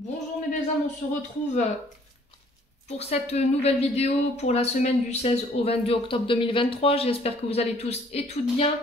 Bonjour mes belles âmes, on se retrouve pour cette nouvelle vidéo pour la semaine du 16 au 22 octobre 2023. J'espère que vous allez tous et toutes bien.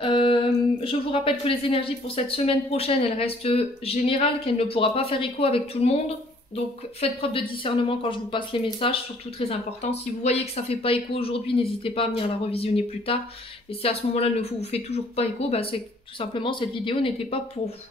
Je vous rappelle que les énergies pour cette semaine prochaine, elles restent générales, qu'elles ne pourra pas faire écho avec tout le monde. Donc faites preuve de discernement quand je vous passe les messages, surtout très important. Si vous voyez que ça ne fait pas écho aujourd'hui, n'hésitez pas à venir la revisionner plus tard. Et si à ce moment-là, ne vous fait toujours pas écho, c'est que tout simplement cette vidéo n'était pas pour vous.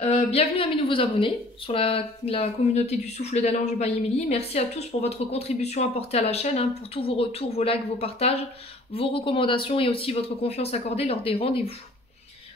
Bienvenue à mes nouveaux abonnés sur la communauté du souffle d'Ange by Emily. Merci à tous pour votre contribution apportée à la chaîne, pour tous vos retours, vos likes, vos partages, vos recommandations et aussi votre confiance accordée lors des rendez-vous.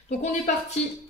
Donc on est parti.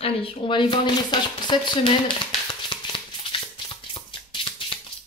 Allez, on va aller voir les messages pour cette semaine.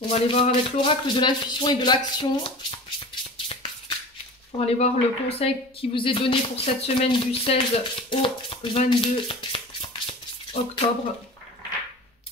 On va aller voir avec l'oracle de l'intuition et de l'action. On va aller voir le conseil qui vous est donné pour cette semaine du 16 au 22 octobre.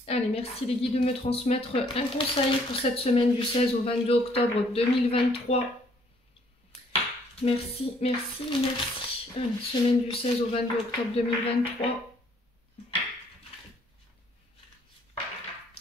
Allez, merci les guides de me transmettre un conseil pour cette semaine du 16 au 22 octobre 2023. Merci, merci, merci. Allez, semaine du 16 au 22 octobre 2023.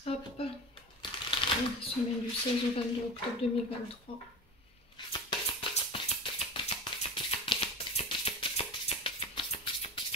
Hop. Allez, semaine du 16 au 22 octobre 2023.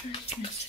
Allez, merci.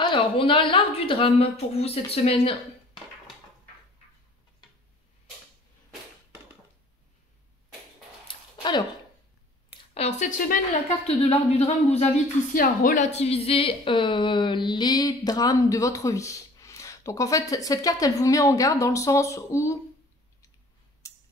Alors, on a l'art du drame pour vous cette semaine. Alors cette semaine, la carte de l'art du drame vous invite ici à relativiser les drames de votre vie. Donc en fait, cette carte, elle vous met en garde dans le sens où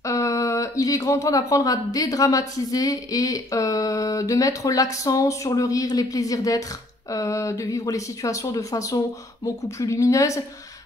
il est grand temps d'apprendre à dédramatiser et de mettre l'accent sur le rire, les plaisirs d'être. De vivre les situations de façon beaucoup plus lumineuse,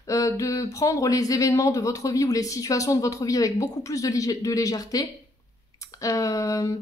de prendre les événements de votre vie ou les situations de votre vie avec beaucoup plus de légèreté. Alors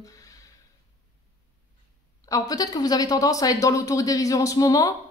peut-être que vous avez tendance à être dans l'autodérision en ce moment.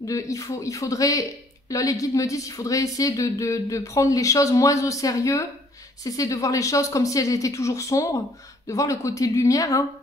Il faudrait, là les guides me disent qu'il faudrait essayer de prendre les choses moins au sérieux, cesser de voir les choses comme si elles étaient toujours sombres, de voir le côté lumière, hein.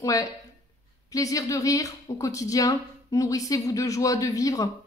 Ouais, plaisir de rire au quotidien, nourrissez-vous de joie de vivre.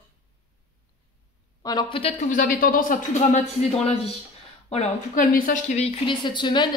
Alors peut-être que vous avez tendance à tout dramatiser dans la vie. Voilà, en tout cas le message qui est véhiculé cette semaine,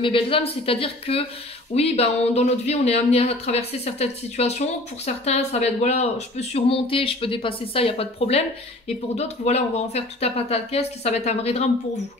mes belles âmes, c'est-à-dire que oui, dans notre vie on est amené à traverser certaines situations. Pour certains ça va être voilà, je peux surmonter, je peux dépasser ça, il n'y a pas de problème. Et pour d'autres, voilà, on va en faire tout un pataquès, que ça va être un vrai drame pour vous.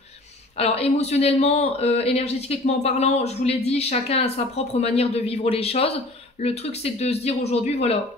Alors émotionnellement, énergétiquement parlant, je vous l'ai dit, chacun a sa propre manière de vivre les choses. Le truc c'est de se dire aujourd'hui, voilà,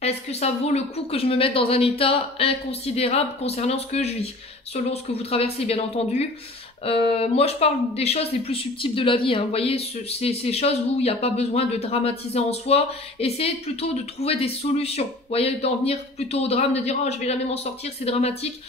est-ce que ça vaut le coup que je me mette dans un état inconsidérable concernant ce que je vis, selon ce que vous traversez bien entendu. Moi je parle des choses les plus subtiles de la vie, hein. Vous voyez, c'est ces choses où il n'y a pas besoin de dramatiser en soi. Essayez plutôt de trouver des solutions. Vous voyez, d'en venir plutôt au drame, de dire oh je vais jamais m'en sortir, c'est dramatique.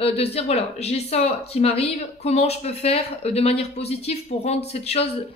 De se dire voilà, j'ai ça qui m'arrive, comment je peux faire de manière positive pour rendre cette chose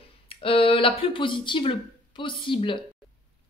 la plus positive possible.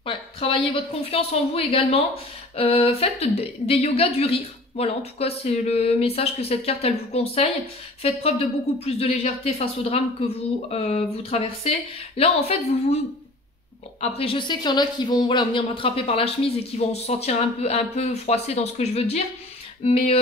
Ouais, travaillez votre confiance en vous également, faites des yogas du rire. Voilà, en tout cas c'est le message que cette carte elle vous conseille. Faites preuve de beaucoup plus de légèreté face au drame que vous traversez. Là en fait Bon, après je sais qu'il y en a qui vont voilà, venir m'attraper par la chemise et qui vont se sentir un peu froissés dans ce que je veux dire, mais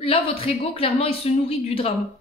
là, votre ego, clairement, il se nourrit du drame.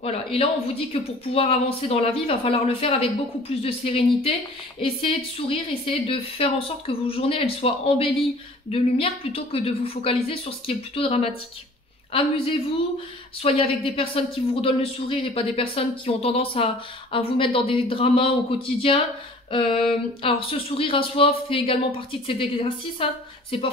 Voilà. Et là, on vous dit que pour pouvoir avancer dans la vie, il va falloir le faire avec beaucoup plus de sérénité. Essayez de sourire, essayez de faire en sorte que vos journées, elles soient embellies de lumière plutôt que de vous focaliser sur ce qui est plutôt dramatique. Amusez-vous, soyez avec des personnes qui vous redonnent le sourire et pas des personnes qui ont tendance à vous mettre dans des dramas au quotidien. Alors ce sourire à soi fait également partie de cet exercice, hein. C'est pas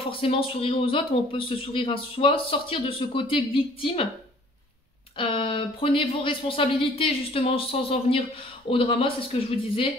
forcément sourire aux autres, on peut se sourire à soi, sortir de ce côté victime. Prenez vos responsabilités justement sans en venir au drama, c'est ce que je vous disais.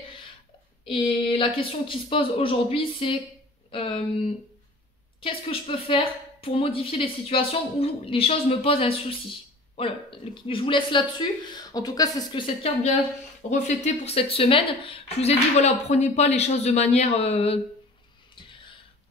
Et la question qui se pose aujourd'hui c'est qu'est-ce que je peux faire pour modifier les situations où les choses me posent un souci. Voilà, je vous laisse là-dessus. En tout cas, c'est ce que cette carte vient refléter pour cette semaine. Je vous ai dit, voilà, prenez pas les choses de manière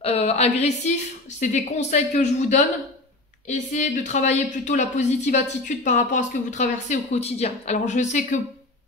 agressif, c'est des conseils que je vous donne. Essayez de travailler plutôt la positive attitude par rapport à ce que vous traversez au quotidien. Alors je sais que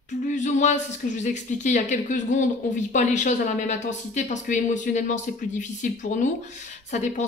plus ou moins, c'est ce que je vous ai expliqué il y a quelques secondes, on vit pas les choses à la même intensité parce que émotionnellement c'est plus difficile pour nous. Ça dépend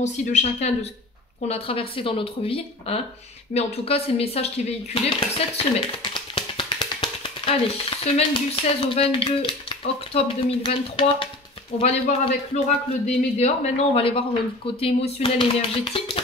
aussi de chacun de ce qu'on a traversé dans notre vie, hein. Mais en tout cas, c'est le message qui est véhiculé pour cette semaine. Allez, semaine du 16 au 22 octobre 2023. On va aller voir avec l'oracle des météores. Maintenant, on va aller voir le côté émotionnel et énergétique.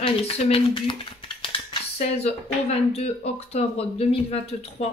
Allez, semaine du 16 au 22 octobre 2023.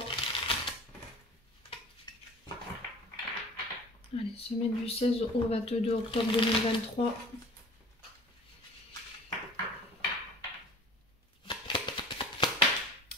Allez, semaine du 16 au 22 octobre 2023.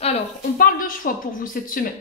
Alors, on parle de choix pour vous cette semaine.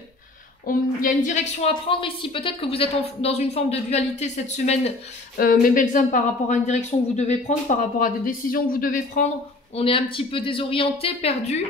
Il y a une direction à prendre ici. Peut-être que vous êtes dans une forme de dualité cette semaine, mes belles âmes, par rapport à une direction que vous devez prendre, par rapport à des décisions que vous devez prendre. On est un petit peu désorienté, perdu.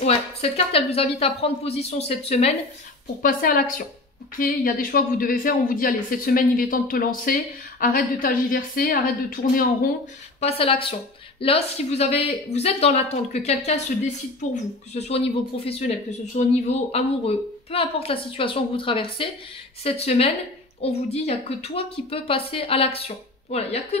Ouais, cette carte, elle vous invite à prendre position cette semaine pour passer à l'action. Ok, il y a des choix que vous devez faire. On vous dit, allez, cette semaine, il est temps de te lancer. Arrête de t'agiverser, arrête de tourner en rond. Passe à l'action. Là, si vous êtes dans l'attente que quelqu'un se décide pour vous, que ce soit au niveau professionnel, que ce soit au niveau amoureux, peu importe la situation que vous traversez, cette semaine, on vous dit, il n'y a que toi qui peux passer à l'action. Voilà, il n'y a que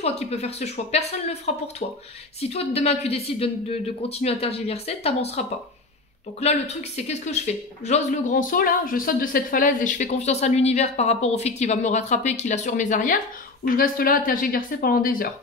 toi qui peux faire ce choix. Personne ne le fera pour toi. Si toi, demain, tu décides de continuer à tergiverser, tu n'avanceras pas. Donc là, le truc, c'est qu'est-ce que je fais? J'ose le grand saut, là, je saute de cette falaise et je fais confiance à l'univers par rapport au fait qu'il va me rattraper, qu'il assure mes arrières, ou je reste là à tergiverser pendant des heures.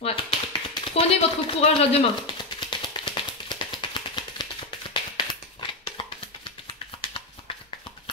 Ouais. Prenez votre courage à deux mains.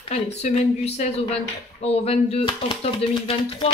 Allez, semaine du 16 au 22 octobre 2023.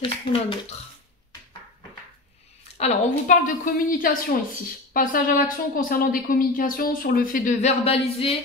Qu'est-ce qu'on a d'autre? Alors, on vous parle de communication ici. Passage à l'action concernant des communications sur le fait de verbaliser,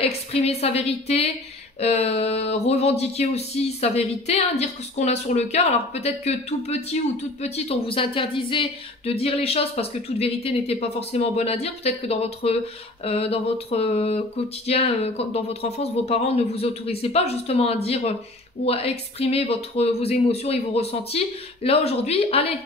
exprimer sa vérité, revendiquer aussi sa vérité, hein, dire ce qu'on a sur le cœur. Alors peut-être que tout petit ou toute petite, on vous interdisait de dire les choses parce que toute vérité n'était pas forcément bonne à dire. Peut-être que dans votre quotidien, dans votre enfance, vos parents ne vous autorisaient pas justement à dire ou à exprimer vos émotions et vos ressentis. Là aujourd'hui, allez,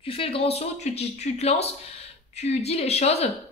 tu fais le grand saut, tu te lances, tu dis les choses.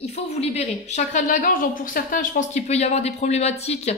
Il faut vous libérer. Chakra de la gorge, donc pour certains, je pense qu'il peut y avoir des problématiques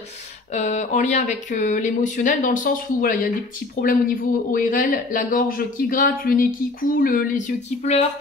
en lien avec l'émotionnel, dans le sens où voilà, il y a des petits problèmes au niveau ORL, la gorge qui gratte, le nez qui coule, les yeux qui pleurent,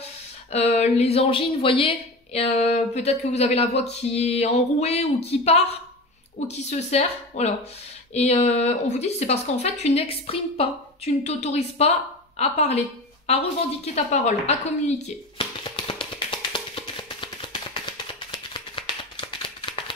les angines, vous voyez. Peut-être que vous avez la voix qui est enrouée ou qui part ou qui se serre, voilà. Et on vous dit c'est parce qu'en fait tu n'exprimes pas, tu ne t'autorises pas à parler, à revendiquer ta parole, à communiquer.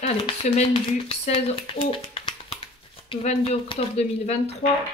Allez, semaine du 16 au 22 octobre 2023.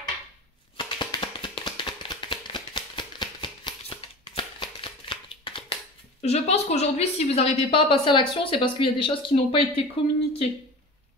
Je pense qu'aujourd'hui, si vous n'arrivez pas à passer à l'action, c'est parce qu'il y a des choses qui n'ont pas été communiquées.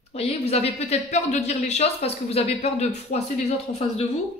Vous voyez, vous avez peut-être peur de dire les choses parce que vous avez peur de froisser les autres en face de vous.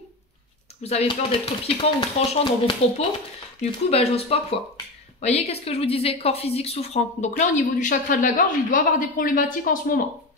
Vous avez peur d'être piquant ou tranchant dans vos propos. Du coup, ben, j'ose pas quoi. Vous voyez, qu'est-ce que je vous disais? Corps physique souffrant. Donc là, au niveau du chakra de la gorge, il doit avoir des problématiques en ce moment.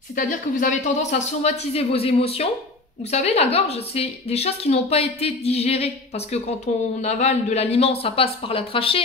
C'est-à-dire que vous avez tendance à somatiser vos émotions. Vous savez, la gorge, c'est des choses qui n'ont pas été digérées. Parce que quand on avale de l'aliment, ça passe par la trachée.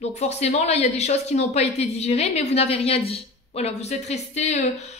Donc forcément, là, il y a des choses qui n'ont pas été digérées, mais vous n'avez rien dit. Voilà, vous êtes resté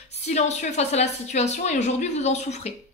silencieux face à la situation et aujourd'hui, vous en souffrez.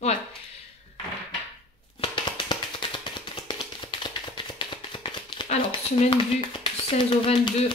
Ouais. Alors, semaine du 16 au 22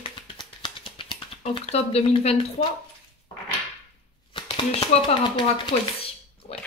octobre 2023. Le choix par rapport à quoi ici? Ouais.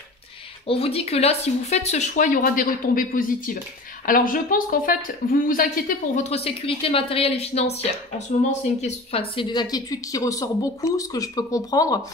On vous dit que là, si vous faites ce choix, il y aura des retombées positives. Alors, je pense qu'en fait, vous vous inquiétez pour votre sécurité matérielle et financière. En ce moment, c'est une question, enfin, c'est des inquiétudes qui ressortent beaucoup, ce que je peux comprendre.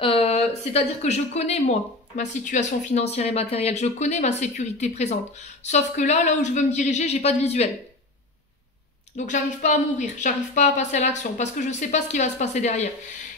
C'est-à-dire que je connais, moi, ma situation financière et matérielle. Je connais ma sécurité présente. Sauf que là où je veux me diriger, j'ai pas de visuel. Donc j'arrive pas à m'ouvrir, j'arrive pas à passer à l'action parce que je sais pas ce qui va se passer derrière.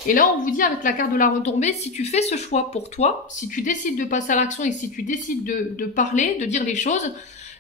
Et là on vous dit avec la carte de la retombée, si tu fais ce choix pour toi, si tu décides de passer à l'action et si tu décides de parler, de dire les choses,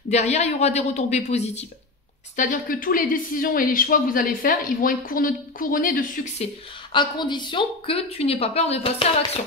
derrière il y aura des retombées positives. C'est-à-dire que toutes les décisions et les choix que vous allez faire, ils vont être couronnés de succès. à condition que tu n'aies pas peur de passer à l'action.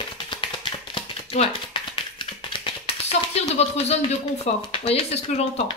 Ouais. Sortir de votre zone de confort. Vous voyez, c'est ce que j'entends.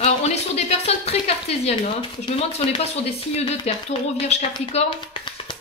Alors, on est sur des personnes très cartésiennes. Hein. Je me demande si on n'est pas sur des signes de terre. Taureau, Vierge, Capricorne.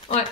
Ouais.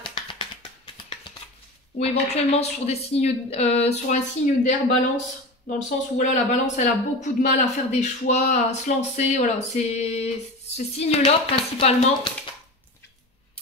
Ou éventuellement sur des signes, sur un signe d'air, Balance. Dans le sens où voilà, la Balance, elle a beaucoup de mal à faire des choix, à se lancer. Voilà, c'est ce signe-là principalement.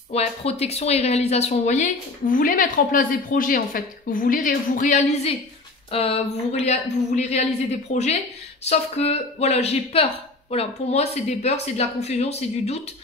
Ouais, protection et réalisation. Vous voyez, vous voulez mettre en place des projets en fait. Vous voulez vous réaliser. Vous voulez réaliser des projets. Sauf que voilà, j'ai peur. Voilà, pour moi, c'est des peurs, c'est de la confusion, c'est du doute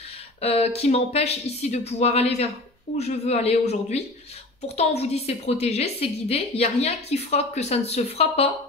qui m'empêche ici de pouvoir aller vers où je veux aller aujourd'hui. Pourtant, on vous dit c'est protégé, c'est guidé. Il n'y a rien qui fera que ça ne se fera pas.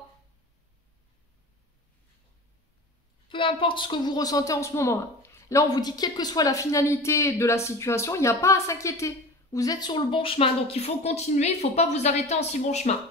Peu importe ce que vous ressentez en ce moment. Là, on vous dit, quelle que soit la finalité de la situation, il n'y a pas à s'inquiéter. Vous êtes sur le bon chemin, donc il faut continuer, il ne faut pas vous arrêter en si bon chemin.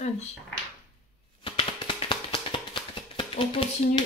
Allez. On continue.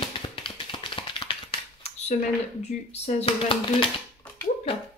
Semaine du 16 au 22. Oups là.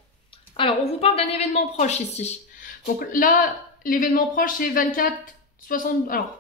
Alors, on vous parle d'un événement proche ici. Donc là, l'événement proche, c'est 24, 60... Alors,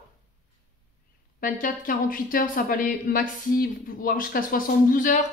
24, 48 heures, ça va aller maxi, voire jusqu'à 72 heures.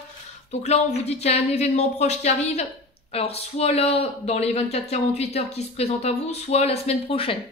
Donc là, on vous dit qu'il y a un événement proche qui arrive. Alors, soit là, dans les 24, 48 heures qui se présentent à vous, soit la semaine prochaine.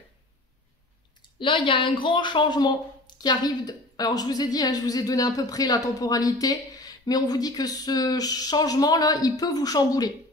Là, il y a un grand changement qui arrive. Alors, je vous ai dit, hein, je vous ai donné à peu près la temporalité. Mais on vous dit que ce changement-là, il peut vous chambouler.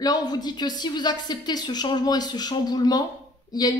Là, on vous dit que si vous acceptez ce changement et ce chamboulement, il y a de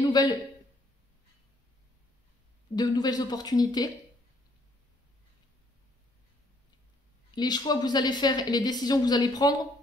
nouvelles opportunités. Les choix que vous allez faire et les décisions que vous allez prendre,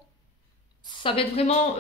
ça va être vraiment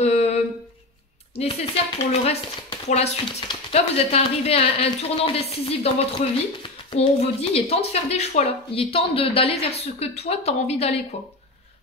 nécessaire pour le reste, pour la suite. Là, vous êtes arrivé à un tournant décisif dans votre vie où on vous dit, il est temps de faire des choix là. Il est temps d'aller vers ce que toi, tu as envie d'aller, quoi.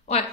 Ouais.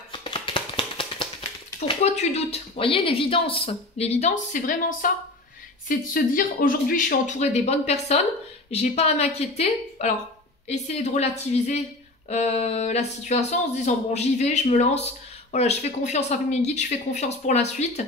Pourquoi tu doutes? Vous voyez, l'évidence. L'évidence, c'est vraiment ça. C'est de se dire, aujourd'hui, je suis entourée des bonnes personnes, j'ai pas à m'inquiéter. Alors, essayez de relativiser la situation en se disant, bon, j'y vais, je me lance. Voilà, je fais confiance à mes guides, je fais confiance pour la suite.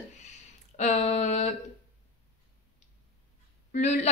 La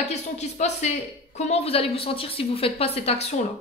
question qui se pose, c'est comment vous allez vous sentir si vous ne faites pas cette action-là?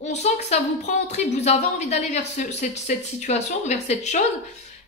On sent que ça vous prend en trip, vous avez envie d'aller vers cette situation, vers cette chose,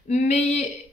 mais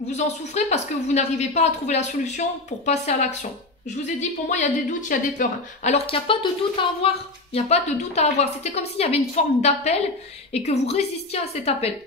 vous en souffrez parce que vous n'arrivez pas à trouver la solution pour passer à l'action. Je vous ai dit, pour moi, il y a des doutes, il y a des peurs. Hein. Alors qu'il n'y a pas de doute à avoir. Il n'y a pas de doute à avoir. C'était comme s'il y avait une forme d'appel et que vous résistiez à cet appel.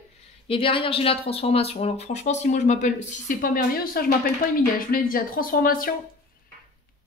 Et derrière, j'ai la transformation. Alors franchement, si moi je m'appelle, si c'est pas merveilleux, ça, je m'appelle pas Emilia. Je vous l'ai dit, la transformation,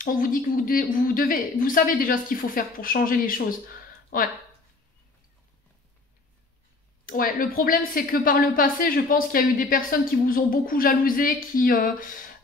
on vous dit que vous savez déjà ce qu'il faut faire pour changer les choses. Ouais. Ouais, le problème, c'est que par le passé, je pense qu'il y a eu des personnes qui vous ont beaucoup jalousé, qui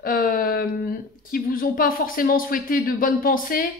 vous ont pas forcément souhaité de bonnes pensées.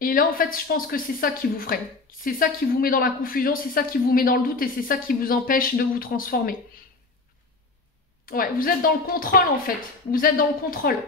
Et là, en fait, je pense que c'est ça qui vous freine. C'est ça qui vous met dans la confusion, c'est ça qui vous met dans le doute et c'est ça qui vous empêche de vous transformer. Ouais, vous êtes dans le contrôle, en fait. Vous êtes dans le contrôle.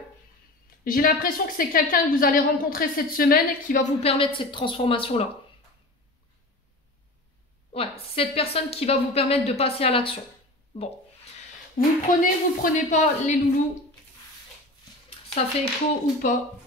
J'ai l'impression que c'est quelqu'un que vous allez rencontrer cette semaine qui va vous permettre cette transformation-là. Ouais, c'est cette personne qui va vous permettre de passer à l'action. Bon. Vous prenez pas les loulous. Ça fait écho ou pas.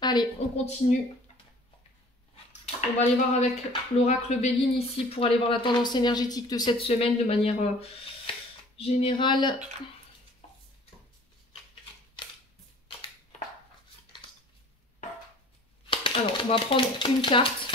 Allez, on continue. On va aller voir avec l'oracle Béline ici pour aller voir la tendance énergétique de cette semaine de manière générale. Alors, on va prendre une carte.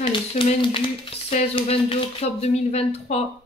Allez, semaine du 16 au 22 octobre 2023.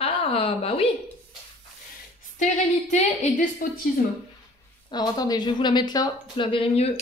Ah, bah oui. Stérilité et despotisme. Alors, attendez, je vais vous la mettre là, vous la verrez mieux.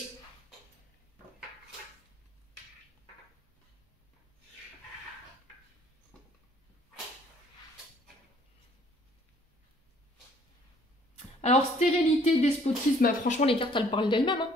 Alors, stérilité, despotisme, franchement, les cartes, elles parlent d'elles-mêmes. Hein.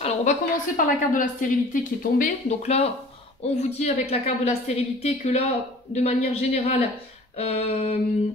Alors, on va commencer par la carte de la stérilité qui est tombée. Donc là, on vous dit avec la carte de la stérilité que là, de manière générale, Il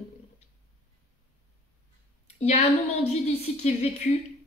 y a un moment de vide ici qui est vécu.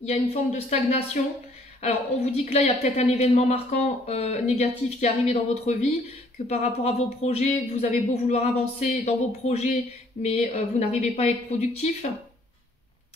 Il y a une forme de stagnation. Alors, on vous dit que là, il y a peut-être un événement marquant négatif qui est arrivé dans votre vie, que par rapport à vos projets, vous avez beau vouloir avancer dans vos projets, mais vous n'arrivez pas à être productif.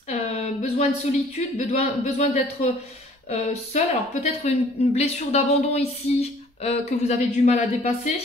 Besoin de solitude, besoin d'être seul. Alors, peut-être une blessure d'abandon ici que vous avez du mal à dépasser.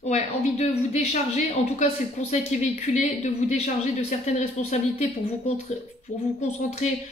Ouais, envie de vous décharger, en tout cas c'est le conseil qui est véhiculé, de vous décharger de certaines responsabilités pour vous concentrer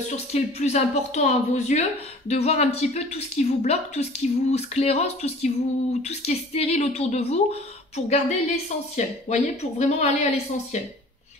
sur ce qui est le plus important à vos yeux, de voir un petit peu tout ce qui vous bloque, tout ce qui vous sclérose, tout ce qui est stérile autour de vous, pour garder l'essentiel, voyez, pour vraiment aller à l'essentiel.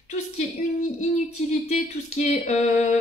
Tout ce qui est inutilité, tout ce qui est...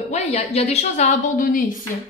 ouais, il y a des choses à abandonner ici, hein.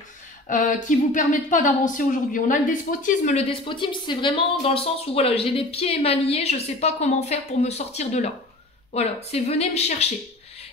Qui vous permettent pas d'avancer aujourd'hui. On a le despotisme. Le despotisme, c'est vraiment dans le sens où voilà, j'ai les pieds émaillés, je sais pas comment faire pour me sortir de là. Voilà, c'est venez me chercher.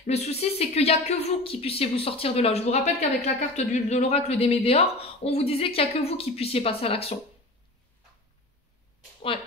Le souci, c'est qu'il n'y a que vous qui puissiez vous sortir de là. Je vous rappelle qu'avec la carte de l'oracle des Médéors, on vous disait qu'il n'y a que vous qui puissiez passer à l'action. Ouais.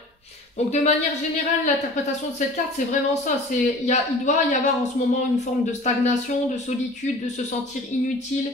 Donc de manière générale, l'interprétation de cette carte, c'est vraiment ça. Il doit y avoir en ce moment une forme de stagnation, de solitude, de se sentir inutile,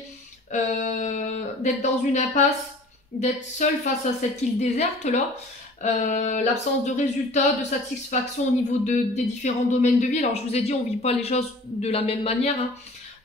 d'être dans une impasse, d'être seul face à cette île déserte là, l'absence de résultats, de satisfaction au niveau des différents domaines de vie. Alors je vous ai dit, on vit pas les choses de la même manière,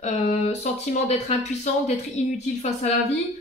hein. Sentiment d'être impuissant, d'être inutile face à la vie.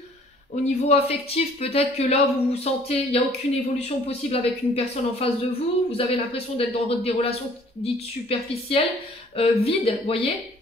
Au niveau affectif, peut-être que là vous vous sentez, il n'y a aucune évolution possible avec une personne en face de vous, vous avez l'impression d'être dans des relations dites superficielles, vides, voyez,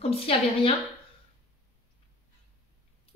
comme s'il n'y avait rien.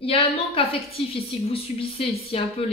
Il y a un manque affectif ici que vous subissez ici, un peu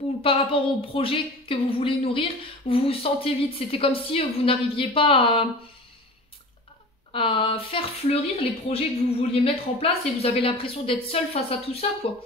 ou par rapport au projet que vous voulez nourrir, vous vous sentez vide. C'était comme si vous n'arriviez pas à faire fleurir les projets que vous vouliez mettre en place et vous avez l'impression d'être seul face à tout ça, quoi.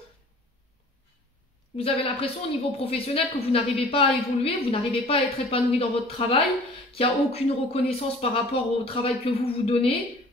Vous avez l'impression au niveau professionnel que vous n'arrivez pas à évoluer, vous n'arrivez pas à être épanoui dans votre travail, qu'il n'y a aucune reconnaissance par rapport au travail que vous vous donnez.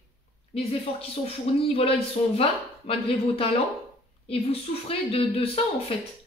Les efforts qui sont fournis, voilà, ils sont vains, malgré vos talents. Et vous souffrez de ça, en fait.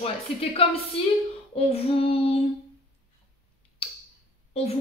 Ouais, c'était comme si on vous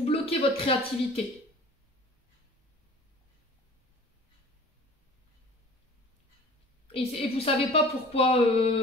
bloquait votre créativité. Et vous savez pas pourquoi,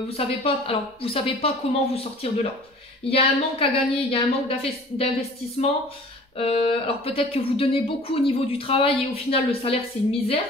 vous savez pas comment vous sortir de là. Il y a un manque à gagner, il y a un manque d'investissement. Alors peut-être que vous donnez beaucoup au niveau du travail et au final le salaire c'est une misère.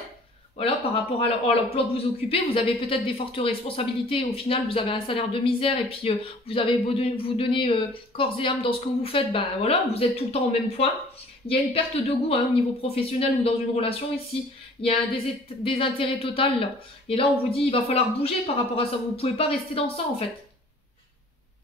Voilà, par rapport à l'emploi que vous occupez, vous avez peut-être des fortes responsabilités. Au final, vous avez un salaire de misère et puis vous avez beau vous donner corps et âme dans ce que vous faites, ben voilà, vous êtes tout le temps au même point. Il y a une perte de goût au niveau professionnel ou dans une relation ici. Il y a un désintérêt total là. Et là, on vous dit, il va falloir bouger par rapport à ça. Vous ne pouvez pas rester dans ça en fait.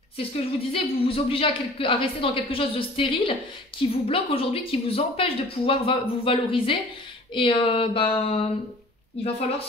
C'est ce que je vous disais, vous vous obligez à rester dans quelque chose de stérile qui vous bloque aujourd'hui, qui vous empêche de pouvoir vous valoriser. Et il va falloir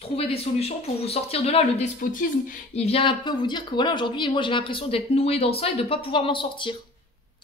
trouver des solutions pour vous sortir de là. Le despotisme, il vient un peu vous dire que voilà, aujourd'hui, moi j'ai l'impression d'être noué dans ça et de ne pas pouvoir m'en sortir.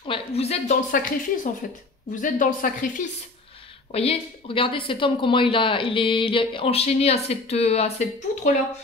Ouais, vous êtes dans le sacrifice en fait. Vous êtes dans le sacrifice. Vous voyez, regardez cet homme, comment il est enchaîné à cette poutre-là.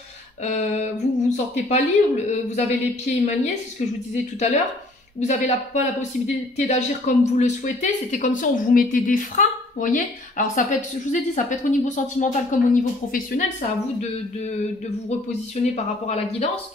Vous ne sortez pas libre, vous avez les pieds émaillés, c'est ce que je vous disais tout à l'heure. Vous n'avez pas la possibilité d'agir comme vous le souhaitez. C'était comme si on vous mettait des freins, vous voyez. Alors ça peut être, je vous ai dit, ça peut être au niveau sentimental comme au niveau professionnel. C'est à vous de vous repositionner par rapport à la guidance.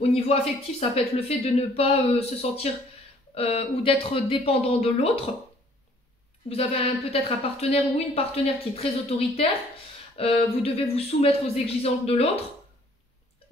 Au niveau affectif, ça peut être le fait de ne pas se sentir ou d'être dépendant de l'autre. Vous avez peut-être un partenaire ou une partenaire qui est très autoritaire. Vous devez vous soumettre aux exigences de l'autre.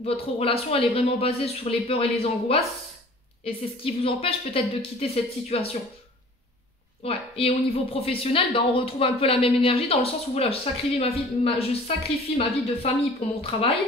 Votre relation, elle est vraiment basée sur les peurs et les angoisses. Et c'est ce qui vous empêche peut-être de quitter cette situation. Ouais. Et au niveau professionnel, on retrouve un peu la même énergie dans le sens où voilà, je sacrifie ma vie de famille pour mon travail.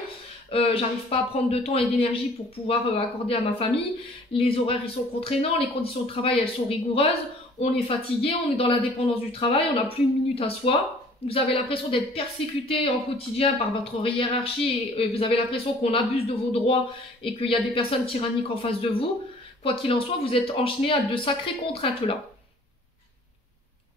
J'arrive pas à prendre de temps et d'énergie pour pouvoir accorder à ma famille. Les horaires, ils sont contraignants. Les conditions de travail, elles sont rigoureuses. On est fatigué, on est dans la dépendance du travail. On n'a plus une minute à soi. Vous avez l'impression d'être persécuté en quotidien par votre hiérarchie et vous avez l'impression qu'on abuse de vos droits et qu'il y a des personnes tyranniques en face de vous. Quoi qu'il en soit, vous êtes enchaîné à de sacrées contraintes là.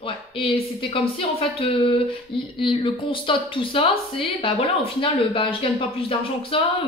Ouais, et c'était comme si en fait le constat de tout ça, c'est bah voilà, au final, bah je gagne pas plus d'argent que ça,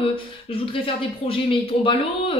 je voudrais faire des projets mais ils tombent à l'eau.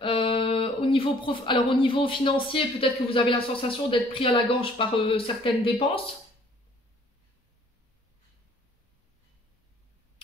Alors au niveau financier, peut-être que vous avez la sensation d'être pris à la gorge par certaines dépenses.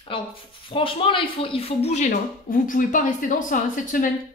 Alors franchement là, il faut bouger là. Hein. Vous pouvez pas rester dans ça hein, cette semaine.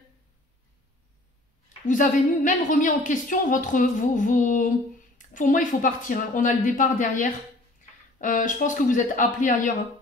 Vous avez même remis en question vos... Pour moi, il faut partir. Hein. On a le départ derrière. Je pense que vous êtes appelé ailleurs. Hein.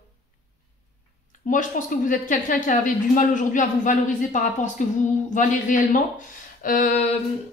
Moi, je pense que vous êtes quelqu'un qui avait du mal aujourd'hui à vous valoriser par rapport à ce que vous valez réellement. Je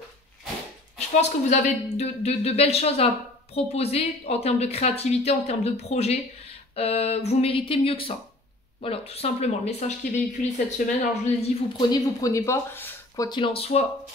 pense que vous avez de belles choses à proposer en termes de créativité, en termes de projet. Vous méritez mieux que ça. Voilà, tout simplement. Le message qui est véhiculé cette semaine. Alors, je vous ai dit, vous prenez pas. Quoi qu'il en soit,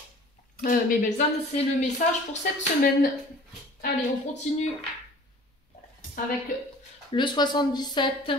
mes belles âmes, c'est le message pour cette semaine. Allez, on continue avec le 77.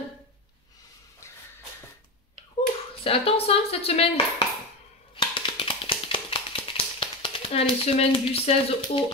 C'est intense hein, cette semaine. Allez, semaine du 16 au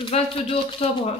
22 octobre.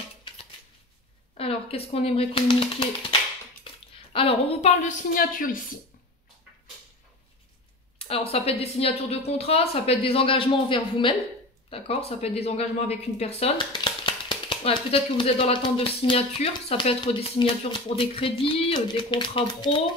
Alors, qu'est-ce qu'on aimerait communiquer? Alors, on vous parle de signature ici. Alors, ça peut être des signatures de contrat, ça peut être des engagements envers vous-même. D'accord? Ça peut être des engagements avec une personne. Ouais, peut-être que vous êtes dans l'attente de signature. Ça peut être des signatures pour des crédits, des contrats pro.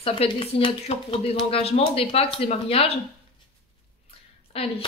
Ça peut être des signatures pour des engagements, des pactes, des mariages. Allez.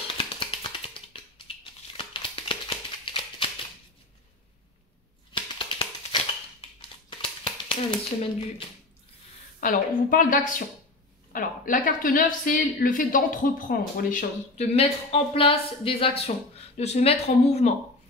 Allez, semaine du... Alors, on vous parle d'action. Alors, la carte 9, c'est le fait d'entreprendre les choses, de mettre en place des actions, de se mettre en mouvement.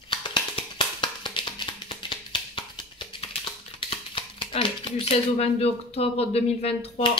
Allez, du 16 au 22 octobre 2023.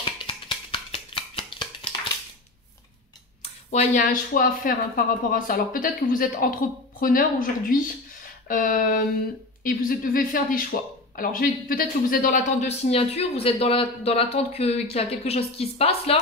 Ouais, il y a un choix à faire hein, par rapport à ça. Alors, peut-être que vous êtes entrepreneur aujourd'hui et vous devez faire des choix. Alors, peut-être que vous êtes dans l'attente de signature, vous êtes dans l'attente qu'il y a quelque chose qui se passe là,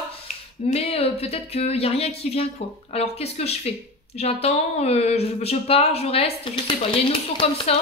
mais peut-être qu'il n'y a rien qui vient, quoi. Alors, qu'est-ce que je fais? J'attends, je pars, je reste, je sais pas. Il y a une notion comme ça.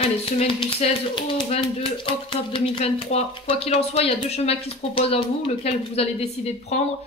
Allez, semaine du 16 au 22 octobre 2023. Quoi qu'il en soit, il y a deux chemins qui se proposent à vous, lequel vous allez décider de prendre.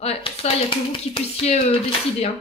Ouais, ça, il n'y a que vous qui puissiez décider. Hein.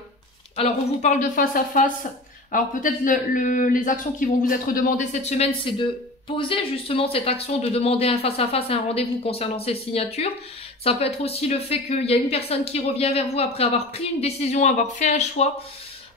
Alors, on vous parle de face à face. Alors, peut-être les actions qui vont vous être demandées cette semaine, c'est de poser justement cette action de demander un face à face et un rendez-vous concernant ces signatures. Ça peut être aussi le fait qu'il y a une personne qui revient vers vous après avoir pris une décision, avoir fait un choix.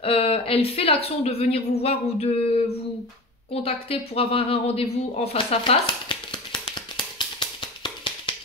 Elle fait l'action de venir vous voir ou de vous contacter pour avoir un rendez-vous en face à face.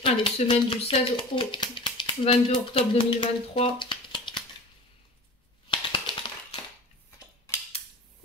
Allez, semaine du 16 au 22 octobre 2023.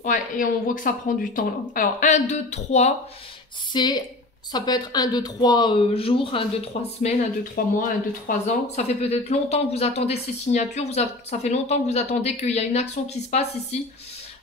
Ouais, et on voit que ça prend du temps là. Alors, 1, 2, 3, ça peut être 1, 2, 3 jours, 1, 2, 3 semaines, 1, 2, 3 mois, 1, 2, 3 ans. Ça fait peut-être longtemps que vous attendez ces signatures, ça fait longtemps que vous attendez qu'il y a une action qui se passe ici.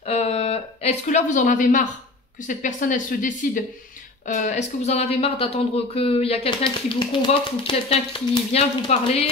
Est-ce que là, vous en avez marre que cette personne, elle se décide? Est-ce que vous en avez marre d'attendre qu'il y a quelqu'un qui vous convoque ou quelqu'un qui vient vous parler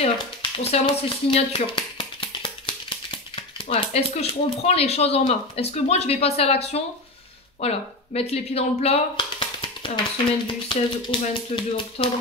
concernant ces signatures? Ouais. Est-ce que je reprends les choses en main? Est-ce que moi, je vais passer à l'action? Voilà, mettre les pieds dans le plat. Alors, semaine du 16 au 22 octobre.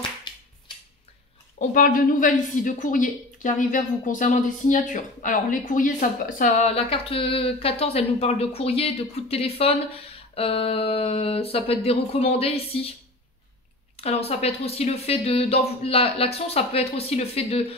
On parle de nouvelles ici, de courriers qui arrivent vers vous concernant des signatures. Alors, les courriers, la carte 14, elle nous parle de courriers, de coups de téléphone. Ça peut être des recommandés ici. Alors, ça peut être aussi le fait l'action, ça peut être aussi le fait de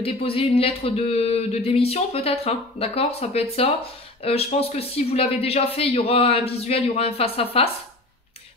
déposer une lettre de démission peut-être, hein, d'accord, ça peut être ça. Je pense que si vous l'avez déjà fait, il y aura un visuel, il y aura un face-à-face.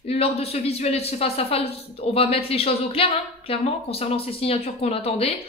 Lors de ce visuel et de ce face-à-face, on va mettre les choses au clair, hein, clairement, concernant ces signatures qu'on attendait.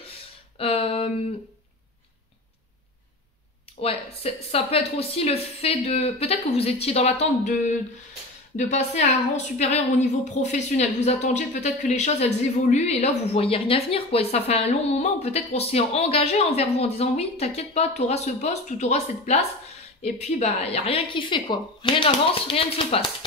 Ouais, ça peut être aussi le fait de... Peut-être que vous étiez dans l'attente de passer à un rang supérieur au niveau professionnel. Vous attendiez peut-être que les choses, elles évoluent et là, vous voyez rien venir, quoi. Et ça fait un long moment, peut-être qu'on s'est engagé envers vous en disant, oui, t'inquiète pas, tu auras ce poste ou tu auras cette place. Et puis, bah, il n'y a rien qui fait, quoi. Rien n'avance, rien ne se passe.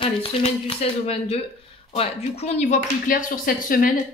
Allez, semaine du 16 au 22. Ouais, du coup, on y voit plus clair sur cette semaine.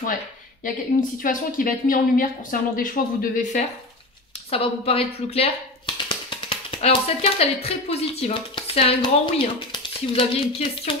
Ouais, il y a une situation qui va être mise en lumière concernant des choix que vous devez faire. Ça va vous paraître plus clair. Alors, cette carte, elle est très positive. Hein. C'est un grand oui, hein, si vous aviez une question.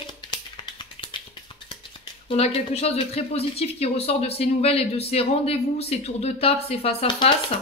On a quelque chose de très positif qui ressort de ces nouvelles et de ces rendez-vous, ces tours de table, ces face-à-face.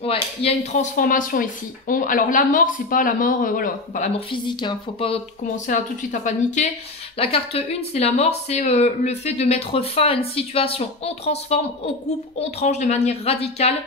Ouais, il y a une transformation ici. Alors la mort, c'est pas la mort, voilà, pas la mort physique, hein, faut pas commencer à tout de suite à paniquer. La carte 1, c'est la mort, c'est le fait de mettre fin à une situation. On transforme, on coupe, on tranche de manière radicale.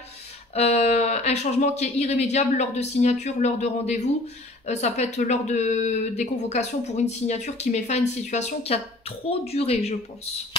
Un changement qui est irrémédiable lors de signature, lors de rendez-vous. Ça peut être lors des convocations pour une signature qui met fin à une situation qui a trop duré, je pense.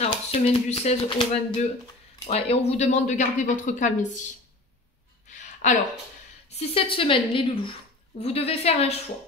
Alors, semaine du 16 au 22. Ouais, et on vous demande de garder votre calme ici. Alors, si cette semaine, les loulous, vous devez faire un choix.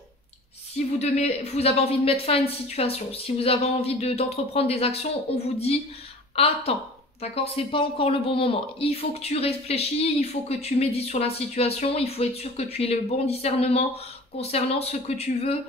Si vous avez envie de mettre fin à une situation, si vous avez envie d'entreprendre des actions, on vous dit « Attends ». D'accord, c'est pas encore le bon moment. Il faut que tu réfléchis, il faut que tu médites sur la situation, il faut être sûr que tu aies le bon discernement concernant ce que tu veux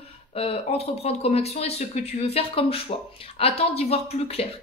entreprendre comme action et ce que tu veux faire comme choix. Attends d'y voir plus clair.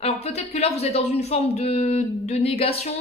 Alors peut-être que là vous êtes dans une forme de négation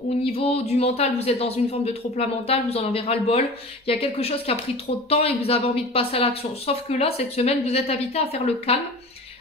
au niveau du mental, vous êtes dans une forme de trop-plein mental, vous en avez ras-le-bol. Il y a quelque chose qui a pris trop de temps et vous avez envie de passer à l'action. Sauf que là, cette semaine, vous êtes invité à faire le calme,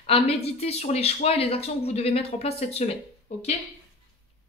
à méditer sur les choix et les actions que vous devez mettre en place cette semaine. Ok?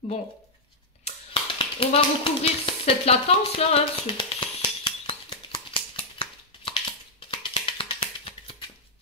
Bon. On va recouvrir cette latence là. Hein,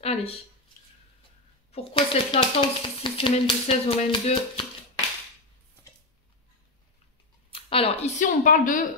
Allez. Pourquoi cette latence ici, semaine du 16 au 22? Alors, ici, on parle de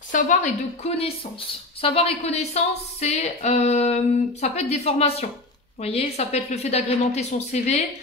savoir et de connaissance. Savoir et connaissance, c'est ça peut être des formations. Vous voyez, ça peut être le fait d'agrémenter son CV.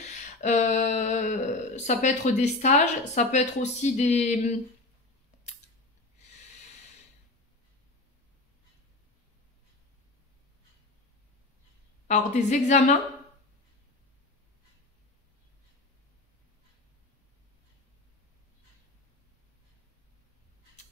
Ça peut être des stages, ça peut être aussi des... Alors, des examens.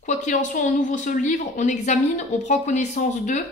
Quoi qu'il en soit, on ouvre ce livre, on examine, on prend connaissance d'eux.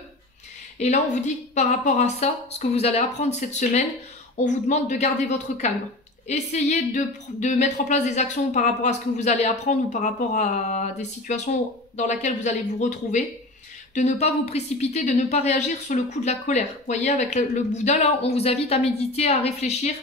Et là, on vous dit que par rapport à ça, ce que vous allez apprendre cette semaine, on vous demande de garder votre calme. Essayez de mettre en place des actions par rapport à ce que vous allez apprendre ou par rapport à des situations dans lesquelles vous allez vous retrouver. De ne pas vous précipiter, de ne pas réagir sur le coup de la colère. Vous voyez, avec le Bouddha, là, on vous invite à méditer, à réfléchir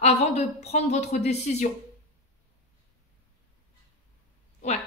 avant de prendre votre décision. Ouais.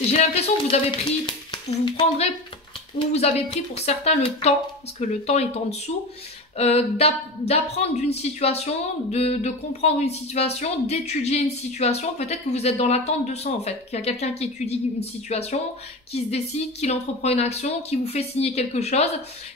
J'ai l'impression que vous avez pris, vous avez pris pour certains le temps, parce que le temps est en dessous, d'apprendre d'une situation, de comprendre une situation, d'étudier une situation. Peut-être que vous êtes dans l'attente de ça en fait, qu'il y a quelqu'un qui étudie une situation, qui se décide, qui entreprend une action, qui vous fait signer quelque chose,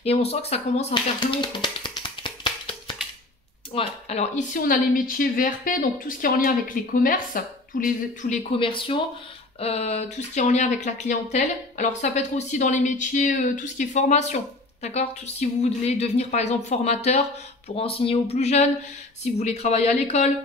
et on sent que ça commence à faire long, quoi. Ouais, alors ici on a les métiers VRP, donc tout ce qui est en lien avec les commerces, tous les commerciaux, tout ce qui est en lien avec la clientèle. Alors ça peut être aussi dans les métiers, tout ce qui est formation, d'accord? Si vous voulez devenir par exemple formateur pour enseigner aux plus jeunes, si vous voulez travailler à l'école,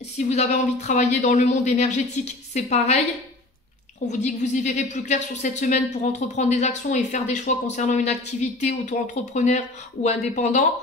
si vous avez envie de travailler dans le monde énergétique, c'est pareil. On vous dit que vous y verrez plus clair sur cette semaine pour entreprendre des actions et faire des choix concernant une activité auto-entrepreneur ou indépendant.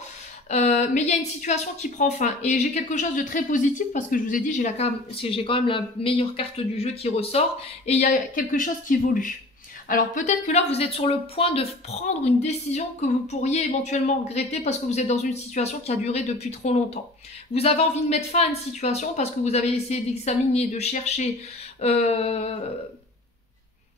Mais il y a une situation qui prend fin et j'ai quelque chose de très positif parce que je vous ai dit j'ai quand même la meilleure carte du jeu qui ressort et il y a quelque chose qui évolue. Alors peut-être que là vous êtes sur le point de prendre une décision que vous pourriez éventuellement regretter parce que vous êtes dans une situation qui a duré depuis trop longtemps. Vous avez envie de mettre fin à une situation parce que vous avez essayé d'examiner, de chercher, de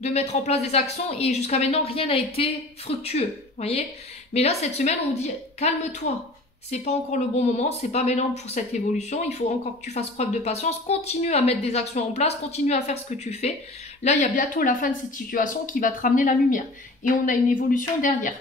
mettre en place des actions et jusqu'à maintenant rien n'a été fructueux, voyez. Mais là, cette semaine, on vous dit, calme-toi. C'est pas encore le bon moment, c'est pas maintenant pour cette évolution. Il faut encore que tu fasses preuve de patience. Continue à mettre des actions en place, continue à faire ce que tu fais. Là, il y a bientôt la fin de cette situation qui va te ramener la lumière. Et on a une évolution derrière.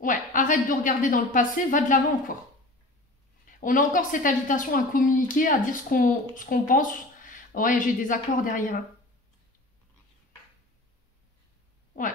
Ouais, arrête de regarder dans le passé, va de l'avant, quoi. On a encore cette invitation à communiquer, à dire ce qu'on pense. Ouais, j'ai des accords derrière. Hein. Ouais.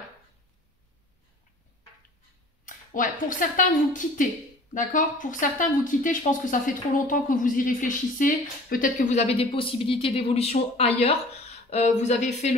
Ouais, pour certains, vous quittez, d'accord? Pour certains, vous quittez, je pense que ça fait trop longtemps que vous y réfléchissez. Peut-être que vous avez des possibilités d'évolution ailleurs. Vous avez fait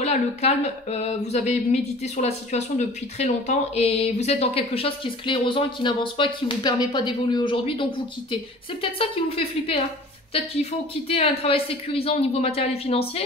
voilà, le calme, vous avez médité sur la situation depuis très longtemps et vous êtes dans quelque chose qui est sclérosant et qui n'avance pas, qui ne vous permet pas d'évoluer aujourd'hui, donc vous quittez. C'est peut-être ça qui vous fait flipper, hein. Peut-être qu'il faut quitter un travail sécurisant au niveau matériel et financier,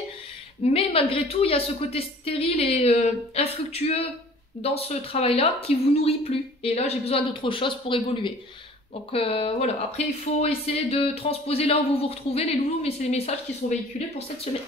mais malgré tout, il y a ce côté stérile et infructueux dans ce travail-là qui vous nourrit plus. Et là, j'ai besoin d'autre chose pour évoluer. Donc voilà, après il faut essayer de transposer là où vous vous retrouvez les loulous, mais c'est les messages qui sont véhiculés pour cette semaine.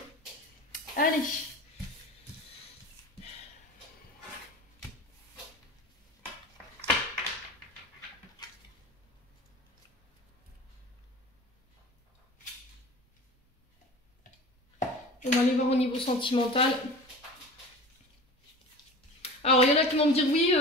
Allez. On va aller voir au niveau sentimental. Alors il y en a qui vont me dire oui,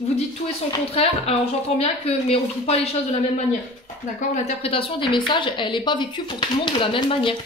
vous dites tout et son contraire. Alors j'entends bien que, mais on ne trouve pas les choses de la même manière. D'accord? L'interprétation des messages, elle n'est pas vécue pour tout le monde de la même manière.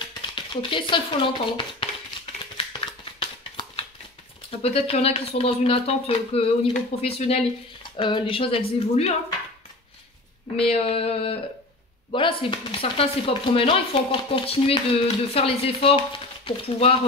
Ok, ça il faut l'entendre. Peut-être qu'il y en a qui sont dans une attente qu'au niveau professionnel, les choses elles évoluent. Hein. Mais voilà, pour certains c'est pas pour maintenant. Il faut encore continuer de faire les efforts pour pouvoir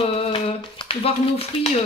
voir nos fruits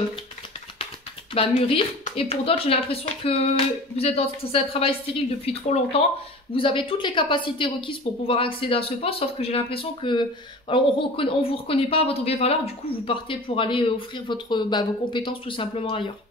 mûrir. Et pour d'autres, j'ai l'impression que vous êtes dans un travail stérile depuis trop longtemps. Vous avez toutes les capacités requises pour pouvoir accéder à ce poste, sauf que j'ai l'impression que on vous reconnaît pas à votre vraie valeur. Du coup, vous partez pour aller offrir vos compétences tout simplement ailleurs.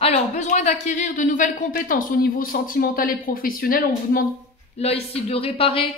Alors, besoin d'acquérir de nouvelles compétences au niveau sentimental et professionnel. On vous demande là ici de réparer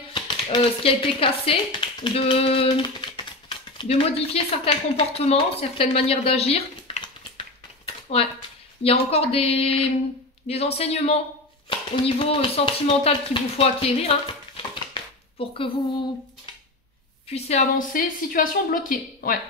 ce qui a été cassé, de modifier certains comportements, certaines manières d'agir. Ouais, il y a encore des enseignements au niveau sentimental qu'il vous faut acquérir hein, pour que vous puissiez avancer. Situation bloquée, ouais.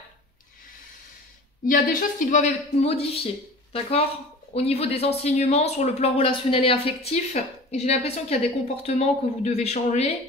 Il y a des choses qui doivent être modifiées, d'accord? Au niveau des enseignements, sur le plan relationnel et affectif, j'ai l'impression qu'il y a des comportements que vous devez changer,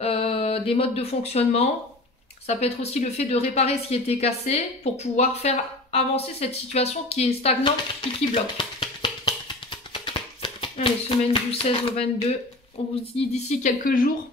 des modes de fonctionnement. Ça peut être aussi le fait de réparer ce qui était cassé pour pouvoir faire avancer cette situation qui est stagnante et qui bloque. Allez, semaine du 16 au 22. On vous dit d'ici quelques jours.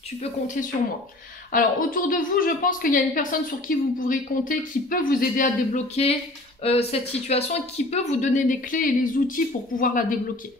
Tu peux compter sur moi. Alors, autour de vous, je pense qu'il y a une personne sur qui vous pourrez compter qui peut vous aider à débloquer cette situation et qui peut vous donner les clés et les outils pour pouvoir la débloquer.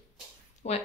Ouais.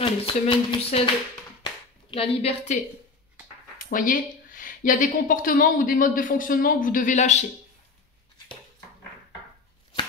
Allez, semaine du 16, la liberté. Voyez, il y a des comportements ou des modes de fonctionnement que vous devez lâcher.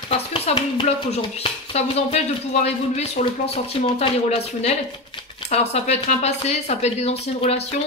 Parce que ça vous bloque aujourd'hui. Ça vous empêche de pouvoir évoluer sur le plan sentimental et relationnel. Alors ça peut être un passé, ça peut être des anciennes relations,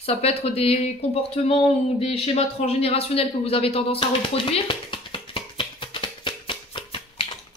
ça peut être des comportements ou des schémas transgénérationnels que vous avez tendance à reproduire.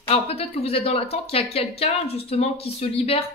Alors peut-être que vous êtes dans l'attente qu'il y a quelqu'un justement qui se libère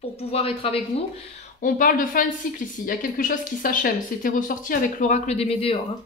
pour pouvoir être avec vous. On parle de fin de cycle ici, il y a quelque chose qui s'achève. C'était ressorti avec l'oracle des Médéors. Hein.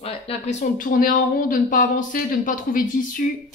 Ouais, l'impression de tourner en rond, de ne pas avancer, de ne pas trouver d'issue.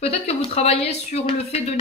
Peut-être que vous travaillez sur le fait de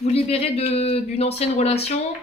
vous libérer d'une ancienne relation,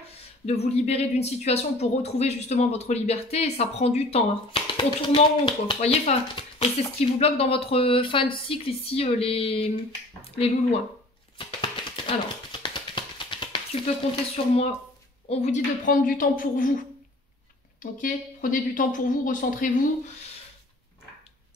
de vous libérer d'une situation pour retrouver justement votre liberté, et ça prend du temps. Hein. On tourne en rond, quoi. Vous voyez, et c'est ce qui vous bloque dans votre fin de cycle ici, les loulous. Hein. Alors, tu peux compter sur moi. On vous dit de prendre du temps pour vous. Ok? Prenez du temps pour vous, recentrez-vous.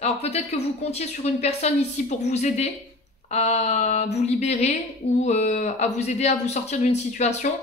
Alors peut-être que vous comptiez sur une personne ici pour vous aider à vous libérer ou à vous aider à vous sortir d'une situation.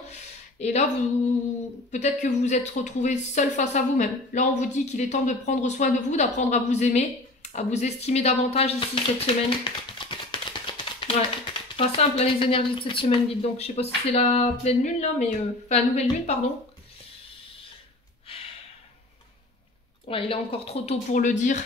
Et là, peut-être que vous vous êtes retrouvé seul face à vous-même. Là, on vous dit qu'il est temps de prendre soin de vous, d'apprendre à vous aimer, à vous estimer davantage ici cette semaine. Ouais, pas simple hein, les énergies de cette semaine, dites donc. Je sais pas si c'est la pleine lune là, mais enfin la nouvelle lune, pardon. Ouais, il est encore trop tôt pour le dire.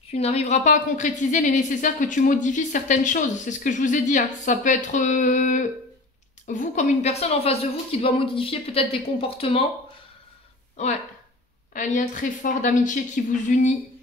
Tu n'arriveras pas à concrétiser les nécessaires que tu modifies certaines choses. C'est ce que je vous ai dit. Hein. Ça peut être vous comme une personne en face de vous qui doit modifier peut-être des comportements. Ouais. Un lien très fort d'amitié qui vous unit.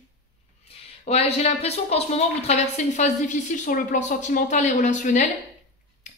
Ouais, j'ai l'impression qu'en ce moment, vous traversez une phase difficile sur le plan sentimental et relationnel.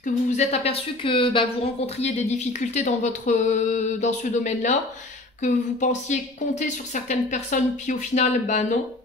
que vous vous êtes aperçu que vous rencontriez des difficultés dans ce domaine-là, que vous pensiez compter sur certaines personnes, puis au final, non.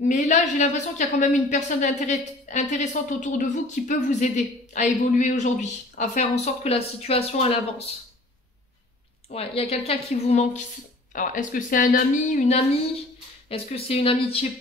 Mais là, j'ai l'impression qu'il y a quand même une personne intéressante autour de vous qui peut vous aider à évoluer aujourd'hui, à faire en sorte que la situation, elle avance. Ouais, il y a quelqu'un qui vous manque ici. Alors, est-ce que c'est un ami, une amie? Est-ce que c'est une amitié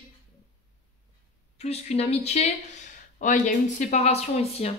plus qu'une amitié? Ouais, il y a une séparation ici. Hein.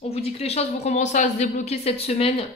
On vous dit que les choses vont commencer à se débloquer cette semaine.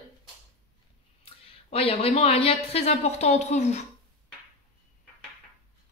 Ouais, il y a vraiment un lien très important entre vous.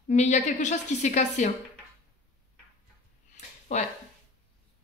Mais il y a quelque chose qui s'est cassé. Hein. Ouais.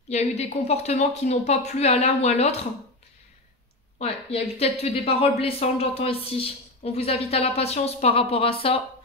Il y a eu des comportements qui n'ont pas plu à l'un ou à l'autre. Ouais, il y a eu peut-être des paroles blessantes, j'entends ici. On vous invite à la patience par rapport à ça.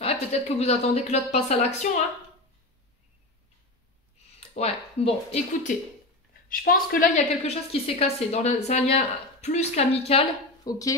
Ouais, peut-être que vous attendez que l'autre passe à l'action, hein. Ouais, bon, écoutez. Je pense que là, il y a quelque chose qui s'est cassé dans un lien plus qu'amical, ok.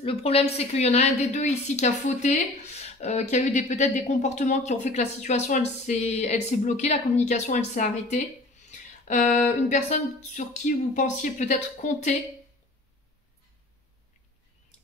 Le problème, c'est qu'il y en a un des deux ici qui a fauté, qui a eu peut-être des comportements qui ont fait que la situation, elle s'est bloquée, la communication, elle s'est arrêtée. Une personne sur qui vous pensiez peut-être compter.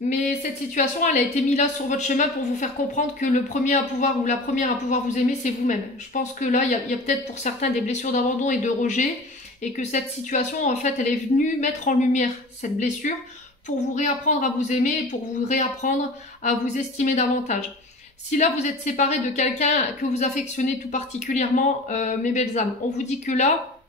Mais cette situation, elle a été mise là sur votre chemin pour vous faire comprendre que le premier à pouvoir ou la première à pouvoir vous aimer, c'est vous-même. Je pense que là, il y a peut-être pour certains des blessures d'abandon et de rejet, et que cette situation, en fait, elle est venue mettre en lumière cette blessure pour vous réapprendre à vous aimer et pour vous réapprendre à vous estimer davantage. Si là, vous êtes séparé de quelqu'un que vous affectionnez tout particulièrement, mes belles âmes, on vous dit que là,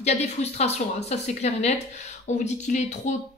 il y a des frustrations, hein, ça c'est clair et net. On vous dit qu'il est trop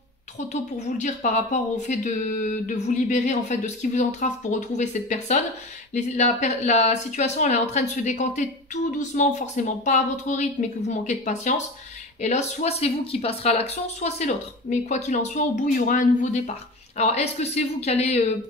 tôt pour vous le dire par rapport au fait de vous libérer en fait de ce qui vous entrave pour retrouver cette personne. La situation, elle est en train de se décanter tout doucement, forcément pas à votre rythme, mais que vous manquez de patience. Et là, soit c'est vous qui passerez à l'action, soit c'est l'autre. Mais quoi qu'il en soit, au bout, il y aura un nouveau départ. Alors, est-ce que c'est vous qui allez...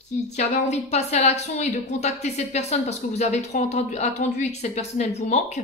qui avez envie de passer à l'action et de contacter cette personne parce que vous avez trop attendu et que cette personne, elle vous manque?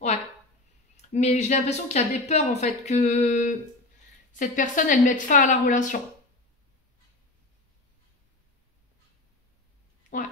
Ouais. Mais j'ai l'impression qu'il y a des peurs, en fait, que cette personne, elle mette fin à la relation. Ouais.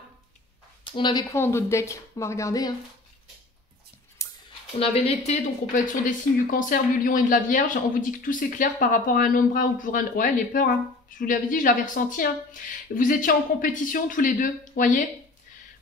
On avait quoi en d'autres decks? On va regarder, hein. On avait l'été, donc on peut être sur des signes du Cancer, du Lion et de la Vierge. On vous dit que tout s'éclaire par rapport à un homme brun ou pour un... Ouais, les peurs, hein. Je vous l'avais dit, je l'avais ressenti, hein. Vous étiez en compétition tous les deux, voyez?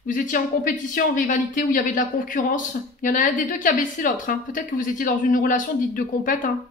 Vous étiez en compétition, en rivalité, où il y avait de la concurrence. Il y en a un des deux qui a baissé l'autre, hein. Peut-être que vous étiez dans une relation dite de compète, hein.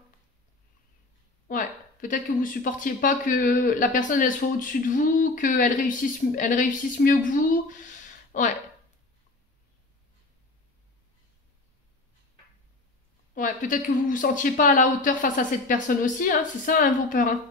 Ouais. Peut-être que vous supportiez pas que la personne, elle soit au-dessus de vous, qu'elle réussisse mieux que vous. Ouais. Ouais, peut-être que vous vous sentiez pas à la hauteur face à cette personne aussi, hein, c'est ça, hein, vos peurs. Hein.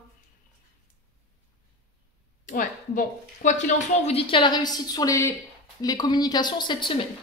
Ouais, bon, quoi qu'il en soit, on vous dit qu'il y a la réussite sur les communications cette semaine.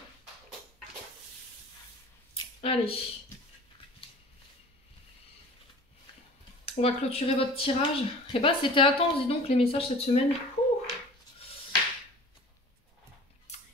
Allez. On va clôturer votre tirage. Eh ben, c'était intense, dis donc, les messages cette semaine. Ouh.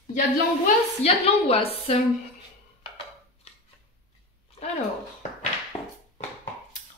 Il y a de l'angoisse, il y a de l'angoisse. Alors,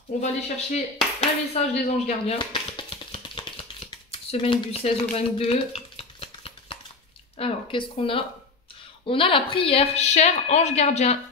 on va aller chercher un message des anges gardiens. Semaine du 16 au 22. Alors, qu'est-ce qu'on a? On a la prière, cher ange gardien.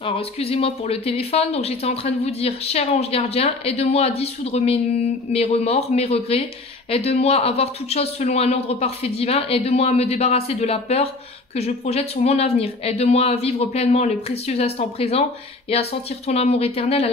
Alors, excusez-moi pour le téléphone. Donc, j'étais en train de vous dire, cher ange gardien, aide-moi à dissoudre mes remords, mes regrets. Aide-moi à voir toute chose selon un ordre parfait divin. Aide-moi à me débarrasser de la peur que je projette sur mon avenir. Aide-moi à vivre pleinement le précieux instant présent et à sentir ton amour éternel à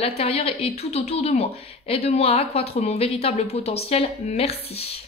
l'intérieur et tout autour de moi. Aide-moi à accroître mon véritable potentiel. Merci.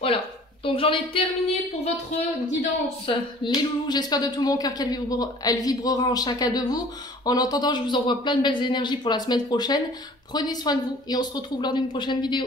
Voilà. Donc j'en ai terminé pour votre guidance. Les loulous, j'espère de tout mon cœur qu'elle vibrera en chacun de vous. En attendant, je vous envoie plein de belles énergies pour la semaine prochaine. Prenez soin de vous et on se retrouve lors d'une prochaine vidéo.